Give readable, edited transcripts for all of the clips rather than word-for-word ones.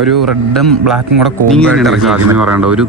ഒരു റെഡും ബ്ലാക്കും കൂടെ കോമ്പിങ് പറയണ്ട ഒരു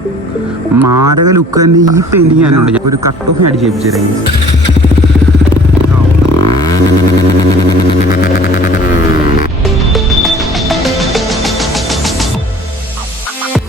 മാരക ലുക്ക് തന്നെ ഈ പെയിന്റിങ് തന്നെയുണ്ട്. ഒരു കട്ട് ഓഫ് അടിച്ചേപ്പിച്ചു.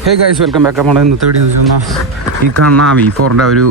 Hey guys, welcome back. നമ്മുടെ ഇന്നത്തെ വീഡിയോ എന്ന് വെച്ചാൽ ഈ കാണുന്ന V4-ൻ്റെ ഒരു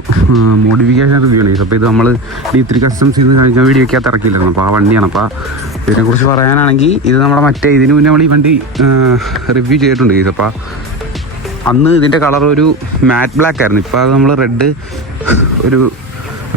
മോഡിഫിക്കേഷൻ റിവ്യൂ ആണ്. അപ്പോൾ ഇത് നമ്മൾ D3 കസ്റ്റംസ് ചെയ്ത് കഴിഞ്ഞാൽ വീഡിയോ ഒക്കെ ഇറക്കില്ലായിരുന്നു. അപ്പോൾ ആ വണ്ടിയാണ്. അപ്പോൾ ഇതിനെക്കുറിച്ച് പറയാനാണെങ്കിൽ ഇത് നമ്മുടെ മറ്റേ ഇതിന് മുന്നേ നമ്മൾ ഈ വണ്ടി റിവ്യൂ ചെയ്തിട്ടുണ്ട്. അപ്പോൾ അന്ന് ഇതിൻ്റെ കളർ ഒരു മാറ്റ് ബ്ലാക്ക് ആയിരുന്നു. ഇപ്പോൾ അത് നമ്മൾ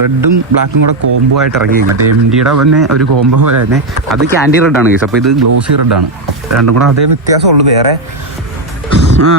റെഡും ബ്ലാക്കും കൂടെ കോംബോ ആയിട്ട് ഇറങ്ങി. മറ്റേ MD-യുടെ തന്നെ ഒരു കോംബോ പോലെ തന്നെ അത് ക്യാൻഡി റെഡാണ് ഗൈസ്. അപ്പോൾ ഇത് ഗ്ലോസി റെഡാണ്. രണ്ടും കൂടെ അതേ വ്യത്യാസമുള്ളൂ.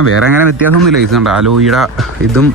വേറെ അങ്ങനെ വ്യത്യാസമൊന്നുമില്ല ഗൈസ്. ഉണ്ട് അലോയിയുടെ ഇതും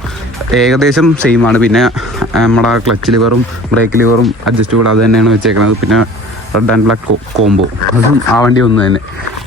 ഏകദേശം സെയിം ആണ്. പിന്നെ നമ്മുടെ ക്ലച്ച് ലിവറും ബ്രേക്ക് ലിവറും അഡ്ജസ്റ്റബിൾ അത് തന്നെയാണ് വെച്ചേക്കുന്നത്. പിന്നെ റെഡ് ആൻഡ് ബ്ലാക്ക് കോംബോ അതും ആ വണ്ടി ഒന്ന് തന്നെ.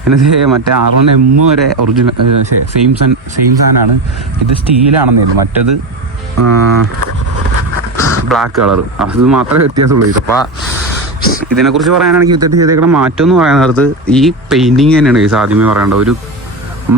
പിന്നെ മറ്റേ R1M വരെ ഒറിജിനൽ സെയിം സാധനമാണ്. ഇത് സ്റ്റീലാണെന്നേ, മറ്റേത് ബ്ലാക്ക് കളർ. അത് മാത്രമേ വ്യത്യാസമുള്ളൂ. അപ്പോൾ ഇതിനെക്കുറിച്ച് പറയാനാണെങ്കിൽ ഇത്തിട്ട് ചെയ്തേക്കണ മാറ്റം എന്ന് പറയാൻ നേരത്ത് ഈ പെയിൻറ്റിങ് തന്നെയാണ് ഗൈസ് ആദ്യമേ പറയേണ്ട. ഒരു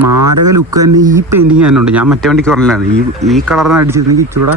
മാരക ലുക്ക് തന്നെ ഈ പെയിൻറ്റിങ് തന്നെ ഉണ്ട്. ഞാൻ മറ്റേ വണ്ടിക്ക് പറഞ്ഞില്ലായിരുന്നു, ഈ കളറിന് അടിച്ചിരുന്നെങ്കിൽ ഇച്ചിരൂടെ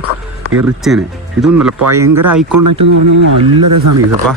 എറിച്ചേനെ. ഇതൊന്നുമല്ല, ഭയങ്കര ഐക്കോണ്ടായിട്ട് എന്ന് പറഞ്ഞാൽ നല്ല രസമാണ് ഇത്. അപ്പം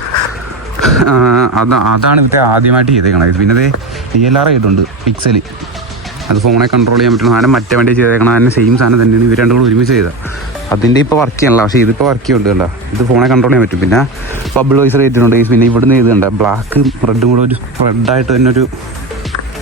അതാണ് ഇവിടുത്തെ ആദ്യമായിട്ട് ചെയ്തേക്കണത്. പിന്നെ ഇത് DLR ആയിട്ടുണ്ട് പിക്സൽ. അത് ഫോണെ കൺട്രോൾ ചെയ്യാൻ പറ്റുന്ന സാധനം മറ്റേ വണ്ടി ചെയ്തേക്കണം. അതിന് സെയിം സാധനം തന്നെയാണ് ഇവർ രണ്ടും കൂടെ ഒരുമിച്ച് ചെയ്തത്. അതിൻ്റെ ഇപ്പോൾ വർക്ക് ചെയ്യണല്ലോ, പക്ഷേ ഇതിപ്പോൾ വർക്ക് ചെയ്യുന്നുണ്ട് കണ്ടോ. ഇത് ഫോണെ കൺട്രോൾ ചെയ്യാൻ പറ്റും. പിന്നെ ബബിൾ വൈസർ ചെയ്തിട്ടുണ്ട്. പിന്നെ ഇവിടുന്ന് ചെയ്തിട്ടുണ്ട് ബ്ലാക്കും റെഡും കൂടെ ഒരു റെഡായിട്ട് തന്നെ ഒരു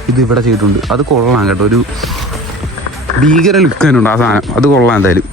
ഇത് ഇവിടെ ചെയ്തിട്ടുണ്ട്. അത് കൊള്ളാം കേട്ടോ. ഒരു ഭീകര ലുക്ക് തന്നെ ഉണ്ട് ആ സാധനം. അത് കൊള്ളാം എന്തായാലും.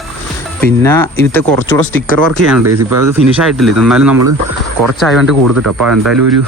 പിന്നെ ഇതിൻ്റെ കുറച്ചുകൂടെ സ്റ്റിക്കർ വർക്ക് ചെയ്യാനുണ്ട്. ഇപ്പോൾ അത് ഫിനിഷ് ആയിട്ടില്ല. ഇതെന്നാലും നമ്മൾ കുറച്ചായി വേണ്ടി കൊടുത്തിട്ട്. അപ്പോൾ എന്തായാലും ഒരു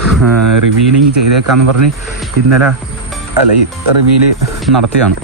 റിവീലിങ് ചെയ്തേക്കാന്ന് പറഞ്ഞ് ഇന്നലെ ഈ റിവീല് നടത്തിയാണ്.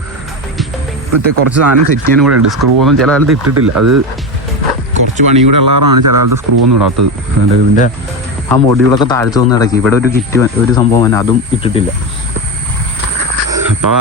ഇപ്പോഴത്തെ കുറച്ച് സാധനം സെറ്റ് ചെയ്യാനും കൂടെ ഉണ്ട്. സ്ക്രൂ ഒന്നും ചില കാലത്ത് ഇട്ടിട്ടില്ല. അത് കുറച്ച് പണിയും കൂടെ ഉള്ളതാണ് ചില കാലത്ത് സ്ക്രൂ ഒന്നും ഇടാത്തത്. ഇതിൻ്റെ ആ മൊഡ്യൂളൊക്കെ താഴ്ത്തു വന്ന് ഇടയ്ക്ക് ഇവിടെ ഒരു കിറ്റ് ഒരു സംഭവം തന്നെ അതും ഇട്ടിട്ടില്ല. അപ്പോൾ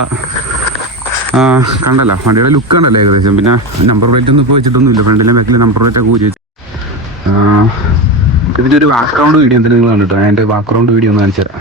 കണ്ടല്ലോ വണ്ടിയുടെ ലുക്ക് കണ്ടല്ലോ ഏകദേശം. പിന്നെ നമ്പർ പ്ലേറ്റ് ഒന്നും ഇപ്പോൾ വെച്ചിട്ടൊന്നുമില്ല. ഫ്രണ്ടിലെ ബാക്കിൽ നമ്പർ പ്ലേറ്റൊക്കെ ഊരി വെച്ചു. ഇതിൻ്റെ ഒരു ബാക്ക്ഗ്രൗണ്ട് വീഡിയോ എന്തെങ്കിലും നിങ്ങൾ കണ്ടിട്ടോ. അതിൻ്റെ ബാക്ക്ഗ്രൗണ്ട് വീഡിയോ ഒന്ന് കാണിച്ചു തരാം.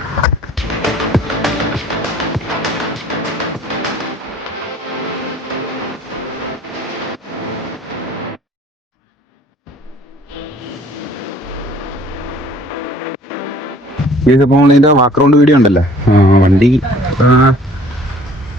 ഇപ്പോൾ ഇതിൻ്റെ ബാക്ക്ഗ്രൗണ്ട് വീഡിയോ ഉണ്ടല്ലോ. വണ്ടി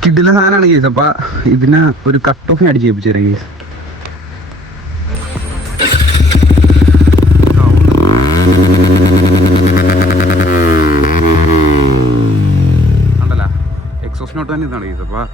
കിഡിലെ സാധനമാണ് കേസ്. അപ്പം ഇതിനെ ഒരു കട്ട് ഓഫ് അടിച്ച് ഏൽപ്പിച്ചു തരാം കേസ്. ഉണ്ടല്ലോ എക്സോസ് നോട്ട് തന്നെ ഇതാണ് കേസ്. അപ്പം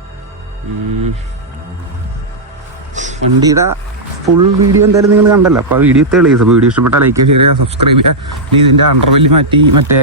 വണ്ടിയുടെ ഫുൾ വീഡിയോ എന്തായാലും നിങ്ങൾ കണ്ടല്ലോ. അപ്പോൾ വീഡിയോ ഇത്രയുള്ളൂ കേസ്. അപ്പോൾ വീഡിയോ ഇഷ്ടപ്പെട്ടാൽ ലൈക്ക് ഷെയർ ചെയ്യുക, സബ്സ്ക്രൈബ് ചെയ്യുക. ഇനി ഇതിൻ്റെ അണ്ടർവെല്ല് മാറ്റി മറ്റേ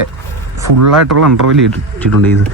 ഫുള്ളായിട്ടുള്ള അണ്ടർവെല്ല് ഇട്ടിട്ടുണ്ട് ഇത്.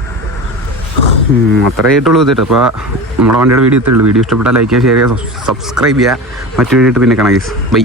അത്രേ ആയിട്ടുള്ളൂ ഇതിട്ട്. അപ്പോൾ നമ്മുടെ വണ്ടിയുടെ വീഡിയോ ഇത്രയുള്ളൂ. വീഡിയോ ഇഷ്ടപ്പെട്ടാൽ ലൈക്ക് ചെയ്യുക, ഷെയർ ചെയ്യുക, സബ്സ്ക്രൈബ് ചെയ്യുക. മറ്റു വീഡിയോ പിന്നെ കാണാം ഗൈസ്. ബൈ.